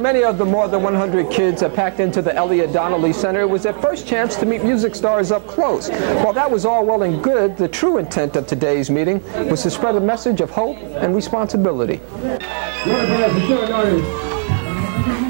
many of the more than 100 kids that packed into the Elliott Donnelly Center, it was their first chance to meet music stars up close. While that was all well and good, the true intent of today's meeting was to spread a message of hope and responsibility.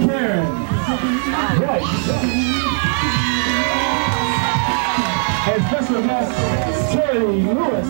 Karyn White. And special guest, Terry Lewis.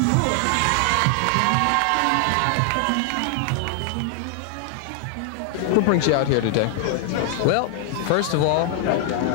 What brings you out here today? Well, first of all,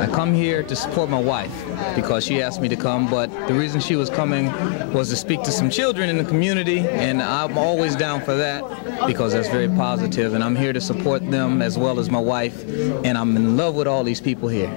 I come here to support my wife because she asked me to come, but the reason she was coming was to speak to some children in the community, and I'm always down for that because that's very positive, and I'm here to support them as well as my wife, and I'm in love with all these people here.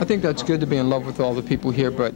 I think that's good to be in love with all the people here, but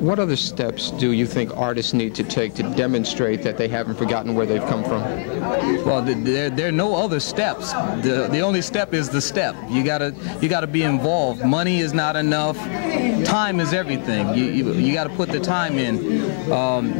what other steps do you think artists need to take to demonstrate that they haven't forgotten where they've come from? Well, there are no other steps. The only step is the step. You gotta be involved. Money is not enough. Time is everything. You gotta put the time in.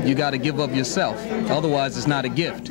You gotta give up yourself. Otherwise, it's not a gift.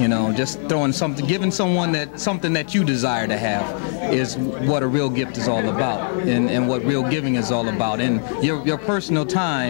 You know, just throwing something, giving someone something that you desire to have is what a real gift is all about, and what real giving is all about. And your personal time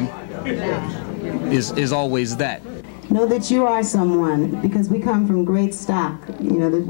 is always that. Know that you are someone, because we come from great stock. You know, that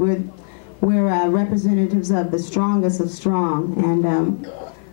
we're representatives of the strongest of strong, and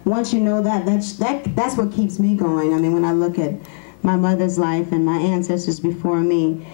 once you know that, that's what keeps me going. I mean, when I look at my mother's life and my ancestors before me,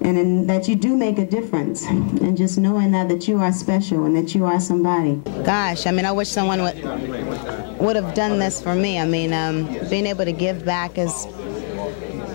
and that you do make a difference, and just knowing that you are special and that you are somebody. Gosh, I mean, I wish someone would have done this for me. I mean, being able to give back is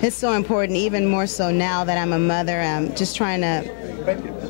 so important, even more so now that I'm a mother. I'm just trying to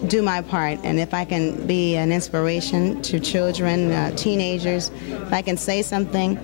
do my part, and if I can be an inspiration to children, teenagers, if I can say something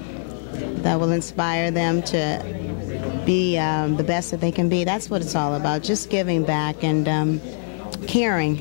that will inspire them to be the best that they can be, that's what it's all about, just giving back and caring.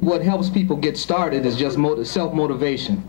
What helps people get started is just self-motivation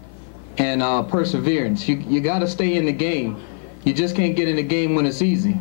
and perseverance. You got to stay in the game. You just can't get in the game when it's easy.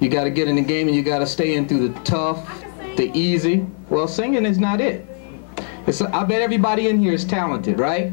You got to get in the game, and you got to stay in through the tough, the easy. Well, singing is not it. I bet everybody in here is talented, right?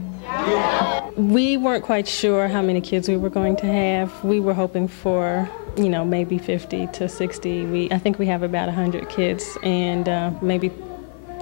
We weren't quite sure how many kids we were going to have. We were hoping for, you know, maybe 50 to 60. I think we have about 100 kids, and maybe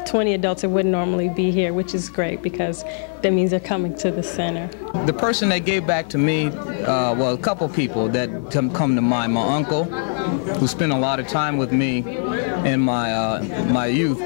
20 adults that wouldn't normally be here, which is great because that means they're coming to the center. The person that gave back to me, well, a couple people that come to mind. My uncle, who spent a lot of time with me in my youth.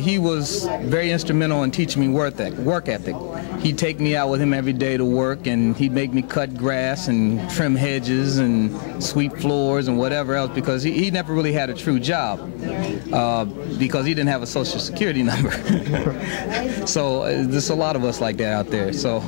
He was very instrumental in teaching me work ethic. He'd take me out with him every day to work, and he'd make me cut grass and trim hedges and sweep floors and whatever else, because he never really had a true job because he didn't have a Social Security number. So there's a lot of us like that out there. So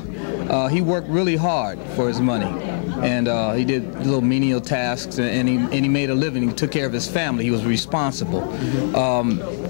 he worked really hard for his money, and he did little menial tasks, and he made a living. He took care of his family. He was responsible.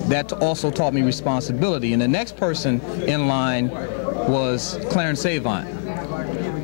That also taught me responsibility. And the next person in line was Clarence Avant,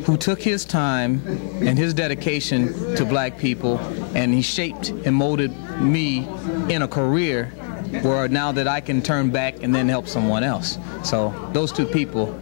who took his time and his dedication to black people, and he shaped and molded me in a career where now that I can turn back and then help someone else. So those two people,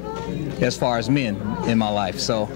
as far as men in my life. So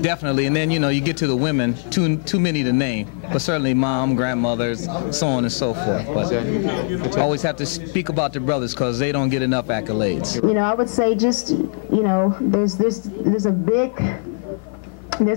definitely. And then, you know, you get to the women, too many to name, but certainly mom, grandmothers, so on and so forth. But always have to speak about the brothers because they don't get enough accolades. You know, I would say just, you know, there's a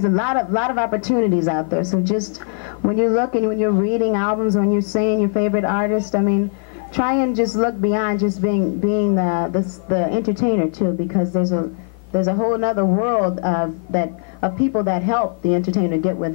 lot of opportunities out there. So just when you look and when you're reading albums, when you're seeing your favorite artist, I mean, try and just look beyond just being the entertainer too, because there's a whole other world of people that help the entertainer get where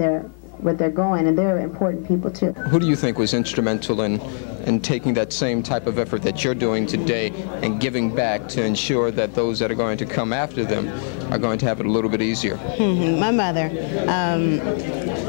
they're going, and they're important people too. Who do you think was instrumental in taking that same type of effort that you're doing today and giving back to ensure that those that are going to come after them are going to have it a little bit easier? My mother.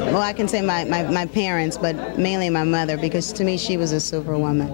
Well, I can say my parents, but mainly my mother, because to me she was a superwoman.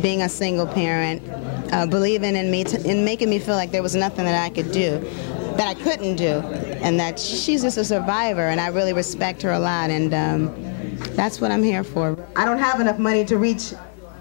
Being a single parent, believing in me, in making me feel like there was nothing that I could do, that I couldn't do, and that she's just a survivor, and I really respect her a lot, and that's what I'm here for. I don't have enough money to reach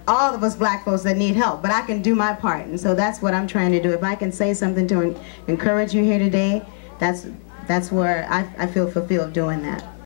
all of us black folks that need help, but I can do my part, and so that's what I'm trying to do. If I can say something to encourage you here today, that's where I feel fulfilled doing that.